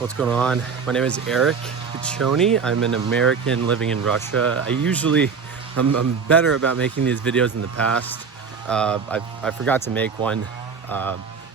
What's going on? My name is Eric Piccioni. I'm an American living in Russia. I'm better about making these videos in the past. I forgot to make one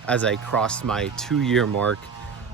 as I crossed my 2-year mark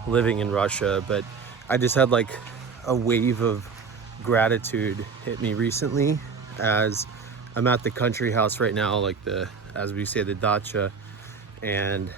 living in Russia, but I just had like a wave of gratitude hit me recently as I'm at the country house right now, like as we say, the dacha, and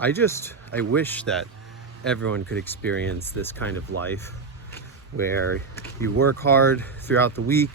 I wish that everyone could experience this kind of life where you work hard throughout the week,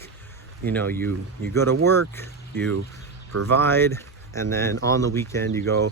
you go to work, you provide, and then on the weekend you go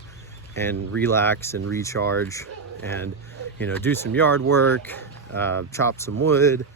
and relax and recharge and do some yard work, chop some wood,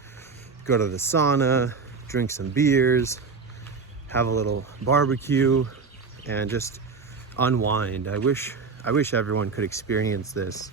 go to the sauna, drink some beers, have a little barbecue, and just unwind. I wish everyone could experience this,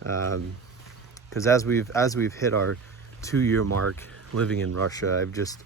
because as we've hit our 2-year mark living in Russia, I've just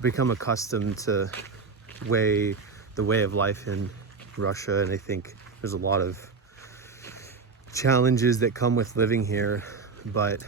become accustomed to the way of life in Russia, and I think there's a lot of challenges that come with living here. But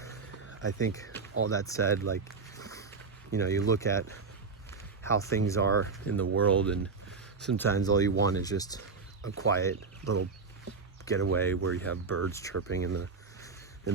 I think all that said, you look at how things are in the world, and sometimes all you want is just a quiet little getaway where you have birds chirping in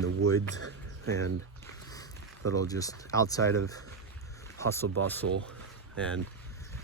the woods and little just outside of hustle bustle. And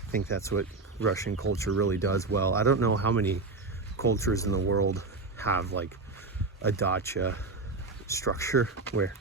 I think that's what Russian culture really does well. I don't know how many cultures in the world have like a dacha structure where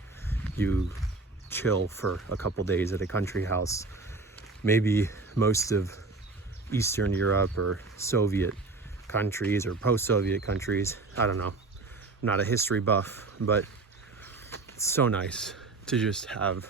you chill for a couple days at a country house. Maybe most of Eastern Europe or Soviet countries or post-Soviet countries. I don't know. I'm not a history buff, but it's so nice to just have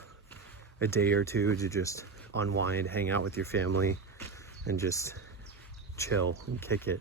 a day or two to just unwind, hang out with your family, and just chill and kick it.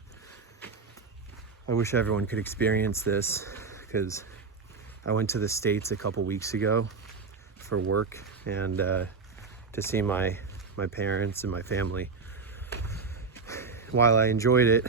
I wish everyone could experience this, because I went to the States a couple weeks ago for work and to see my parents and my family. While I enjoyed it,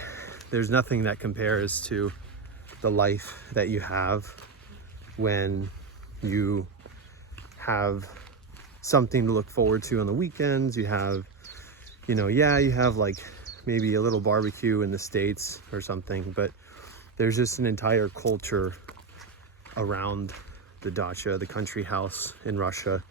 there's nothing that compares to the life that you have when you have something to look forward to on the weekends. You have, you have like maybe a little barbecue in the States or something, but there's just an entire culture around the dacha, the country house in Russia,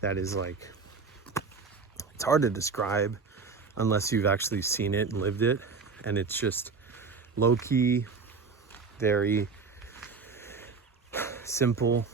that is like, it's hard to describe unless you've actually seen it and lived it. And it's just low-key, very simple.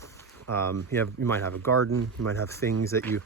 You might have a garden, you might have things that you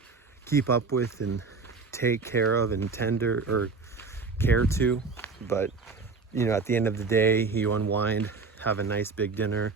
keep up with and take care of and tender or care to, but at the end of the day, you unwind, have a nice big dinner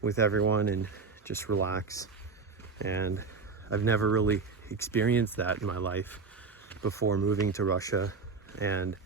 with everyone, and just relax. And I've never really experienced that in my life before moving to Russia. And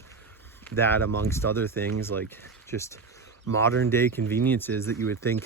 that, amongst other things, like just modern day conveniences that you would think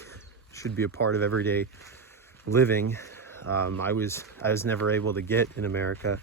should be a part of everyday living, I was never able to get in America.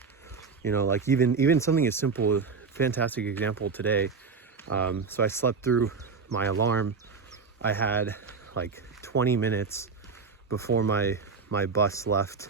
Like even something as simple, fantastic example today. So I slept through my alarm. I had like 20 minutes before my bus left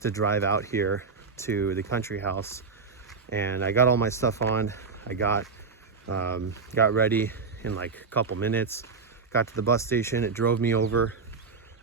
to drive out here to the country house, and I got all my stuff on. I got ready in like a couple minutes, got to the bus station. It drove me over.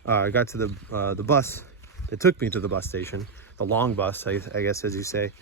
I got to the bus that took me to the bus station, the long bus, I guess, as you say,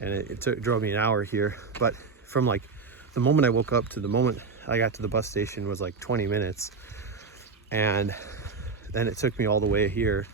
and it drove me an hour here. But from like the moment I woke up to the moment I got to the bus station was like 20 minutes, and then it took me all the way here.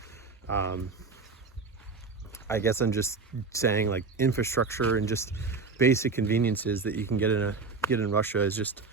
I guess I'm just saying, like, infrastructure and just basic conveniences that you can get in Russia is just,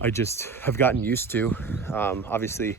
I just have gotten used to. Obviously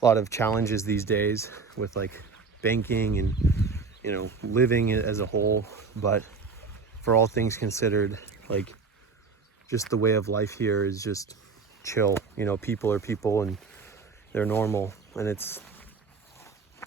a lot of challenges these days with like banking and living as a whole, but for all things considered, like, just the way of life here is just chill. People are people and they're normal, and it's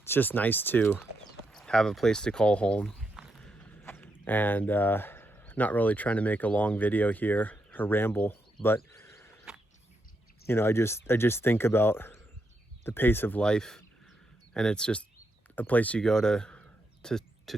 just nice to have a place to call home. And not really trying to make a long video here or ramble, but I just think about the pace of life and it's just a place you go to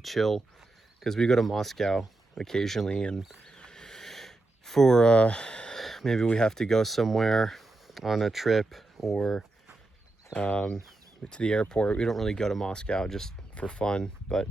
chill, because we go to Moscow occasionally, and for maybe we have to go somewhere on a trip or to the airport. We don't really go to Moscow just for fun, but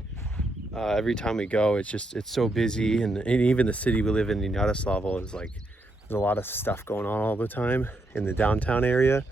every time we go, it's so busy, and even the city we live in Yaroslavl is like, there's a lot of stuff going on all the time in the downtown area.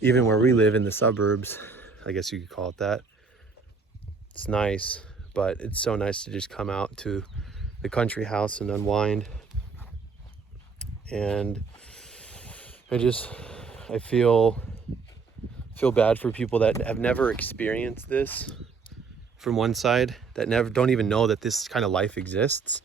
Even where we live in the suburbs, I guess you could call it that, it's nice, but it's so nice to just come out to the country house and unwind. And I feel bad for people that have never experienced this from one side, that don't even know that this kind of life exists.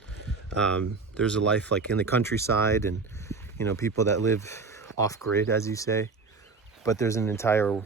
There's a life like in the countryside, and people that live off grid, as you say, but there's an entire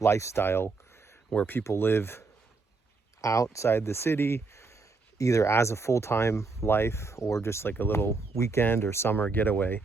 lifestyle where people live outside the city, either as a full-time life or just like a little weekend or summer getaway.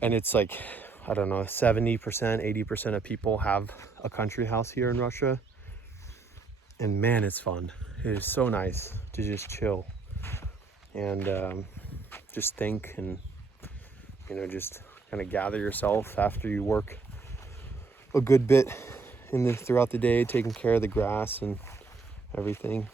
And it's like, I don't know, 70%, 80% of people have a country house here in Russia. And man, it's fun. It is so nice to just chill and just think, and just kind of gather yourself after you work a good bit throughout the day, taking care of the grass and everything.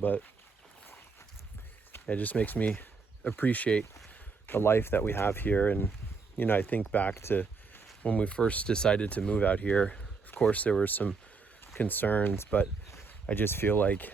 But it just makes me appreciate the life that we have here. And I think back to when we first decided to move out here. Of course there were some concerns, but I just feel like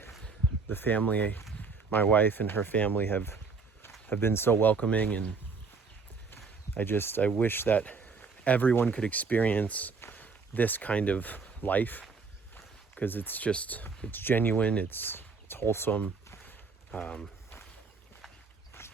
the family, my wife and her family have been so welcoming, and I wish that everyone could experience this kind of life, because it's genuine, it's wholesome,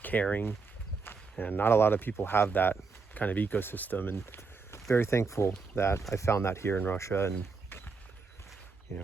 caring, and not a lot of people have that kind of ecosystem, and very thankful that I found that here in Russia. And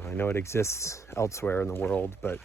I know it exists elsewhere in the world, but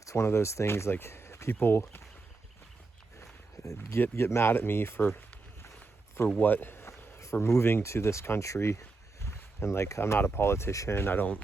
it's one of those things, like, people get mad at me for moving to this country, and like, I'm not a politician, I don't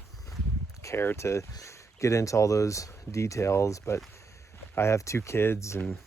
care to get into all those details, but I have 2 kids, and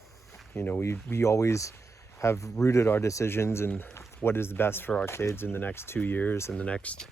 we always have rooted our decisions in what is the best for our kids in the next 2 years and the next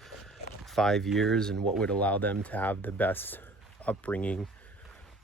5 years, and what would allow them to have the best upbringing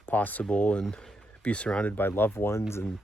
possible and be surrounded by loved ones. And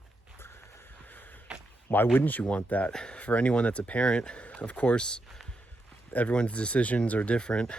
why wouldn't you want that for anyone that's a parent? Of course, everyone's decisions are different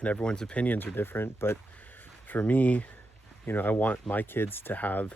and everyone's opinions are different, but for me, I want my kids to have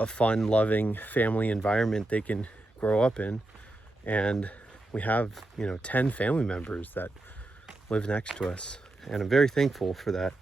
a fun, loving family environment they can grow up in. And we have 10 family members that live next to us, and I'm very thankful for that,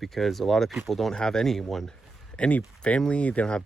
because a lot of people don't have any family. They don't have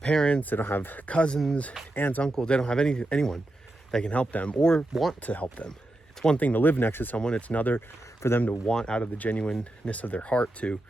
parents, they don't have cousins, aunts, uncles, they don't have anyone that can help them or want to help them. It's one thing to live next to someone, it's another for them to want, out of the genuineness of their heart, to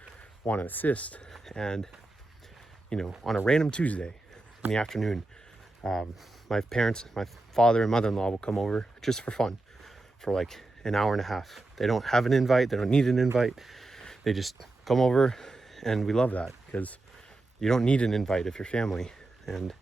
want to assist. And on a random Tuesday in the afternoon, my parents, my father and mother-in-law will come over just for fun for like an hour and a half. They don't have an invite, they don't need an invite, they just come over, and we love that, because you don't need an invite if you're family. And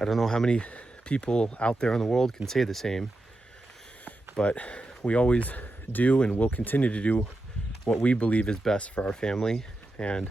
I don't know how many people out there in the world can say the same, but we always do and will continue to do what we believe is best for our family. And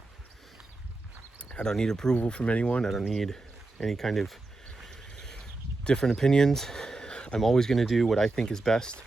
I don't need approval from anyone. I don't need any kind of different opinions. I'm always going to do what I think is best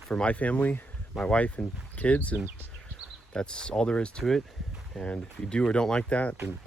for my family, my wife and kids, and that's all there is to it. And if you do or don't like that, then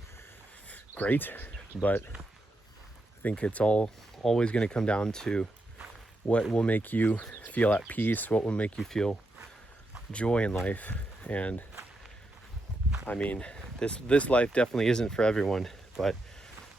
great. But I think it's always going to come down to what will make you feel at peace, what will make you feel joy in life. And I mean, this life definitely isn't for everyone, but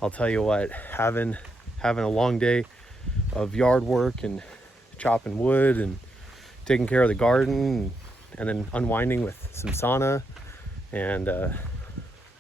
I'll tell you what, having a long day of yard work and chopping wood and taking care of the garden, and then unwinding with some sauna and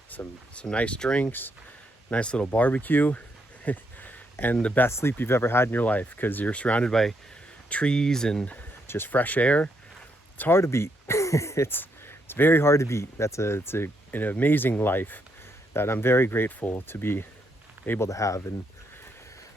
some nice drinks, nice little barbecue, and the best sleep you've ever had in your life, because you're surrounded by trees and just fresh air, it's hard to beat. It's very hard to beat. It's an amazing life that I'm very grateful to be able to have. And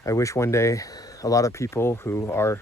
I wish one day a lot of people who are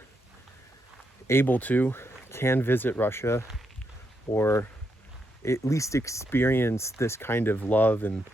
able to can visit Russia, or at least experience this kind of love and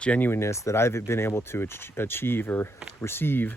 genuineness that I've been able to achieve or receive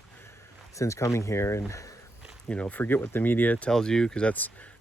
since coming here. And forget what the media tells you, because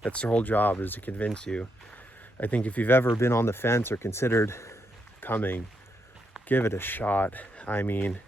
that's their whole job, is to convince you. I think if you've ever been on the fence or considered coming, give it a shot. I mean,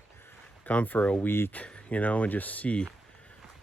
come for a week, and just see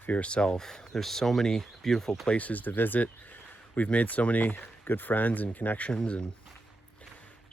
for yourself. There's so many beautiful places to visit. We've made so many good friends and connections, and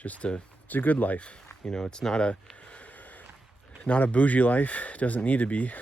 it's a good life. It's not a bougie life. It doesn't need to be,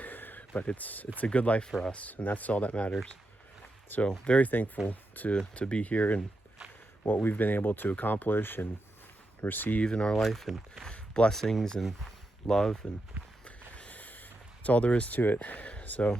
but it's a good life for us, and that's all that matters. So very thankful to be here and what we've been able to accomplish and receive in our life, and blessings and love, and it's all there is to it. So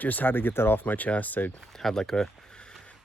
just had to get that off my chest. I had like a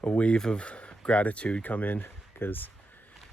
wave of gratitude come in, because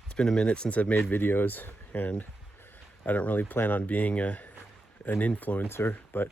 it's been a minute since I've made videos, and I don't really plan on being an influencer, but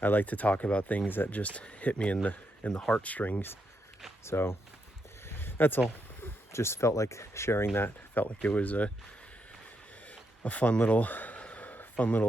I like to talk about things that just hit me in the heartstrings. So that's all. Just felt like sharing that. Felt like it was a fun little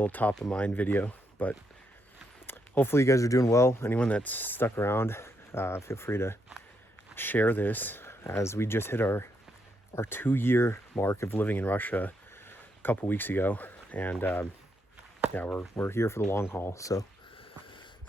top of mind video. But hopefully you guys are doing well. Anyone that's stuck around, feel free to share this, as we just hit our 2-year mark of living in Russia a couple weeks ago, and we're here for the long haul. So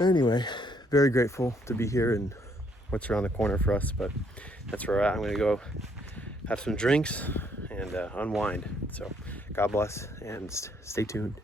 anyway, very grateful to be here and what's around the corner for us. But that's where we're at. I'm gonna go have some drinks and unwind. So God bless, and stay tuned.